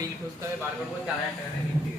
বিল খুঁজতে হবে, বার করবো 4000 টাকা দিয়ে বিক্রি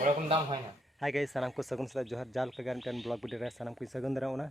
ওরকম দাম হয় না। हाय गाइस सानाम को सगुन सदा जोहर जाल का गान ब्लॉग वीडियो रे सानाम को सगुन दरा ओना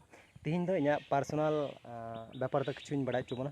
तीन दो इना पर्सनल व्यापार तक किछुन बड़ा चुबना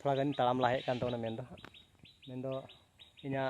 थोड़ा गान तालाम लाहे कान तो मेन इना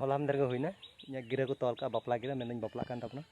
हलाम दरगा होइना इना गिरा को तोल का बापला गिरा मेन बापला कान तबना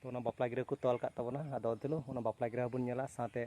तो ना बापला गिरा को तोल का तबना आदो दिलो ओना बापला गिरा बुन नेला साथे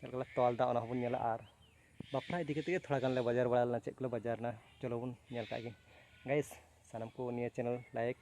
चलकला तोल दा ओना बुन नेला आर बापला इदी केते थोड़ा गान ले बाजार बड़ा चेक लो बाजार ना चलो बुन नेल का गे गाइस सानाम को निया channel like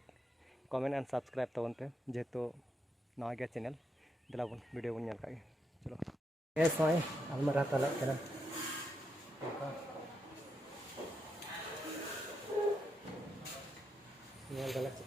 comment and subscribe तबन पे जेहेतु नवा गया चैनल दिला बन वीडियो बन नेल का गे चलो गैस नय अलमारा तला कना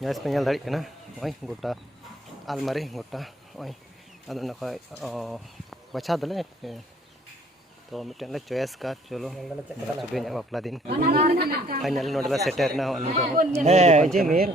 गैस पे नेल दाड़ी कना ओय गोटा अलमारी गोटा ओय आदो ना खय बचा दले तो मिटन ले चॉइस का चलो सुबह nya बापला दिन फाइनल नोडला सेटर ना है जे मेर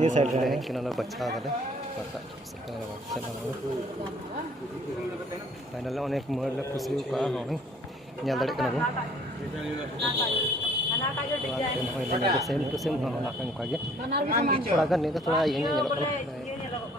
ये साइड रे किनाला बच्चा दले फाइनल अनेक मोर ले खुशी का होय ᱧᱮᱞ ᱫᱟᱲᱮ ᱠᱟᱱᱟ ᱵᱚᱱ सेम टू सेम ना का गे थोड़ा गान ने थोड़ा ये ñᱮᱞᱚᱜ ᱠᱟᱱᱟ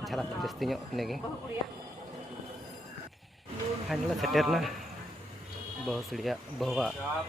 ᱡᱷᱟᱞᱟᱠ ᱡᱟᱹᱥᱛᱤ ᱧᱚᱜ नेगे फाइनल सेटर ना बहुत सड़िया बहुआ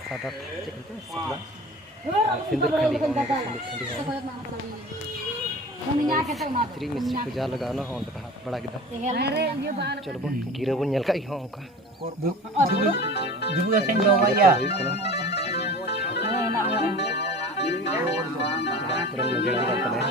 सादा सिंदूर खंडी स्त्री मिस्त्री को जा लगाना हो हाथ बड़ा एकदम चलो बन गिरा बन नेल का हो का दुबु सेन दोया तुरंत मजेड़ा करता है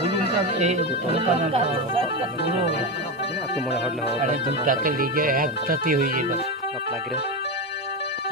बुलुम का ए बुलुम आपको मोड़ा हट लगा अरे जूता के लीजिए एक तती हुई है बस बापला गिरा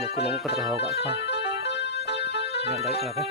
नुकु नंग कतरा होगा का नेल दाई कना पे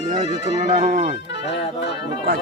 iya gitu nana hon buka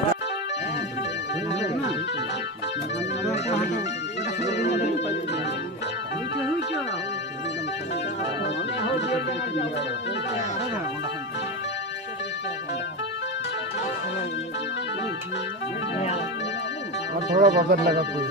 और थोड़ा बगर लगा कोई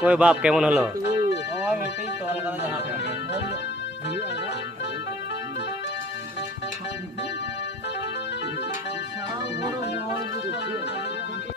कोई बाप केमन हलो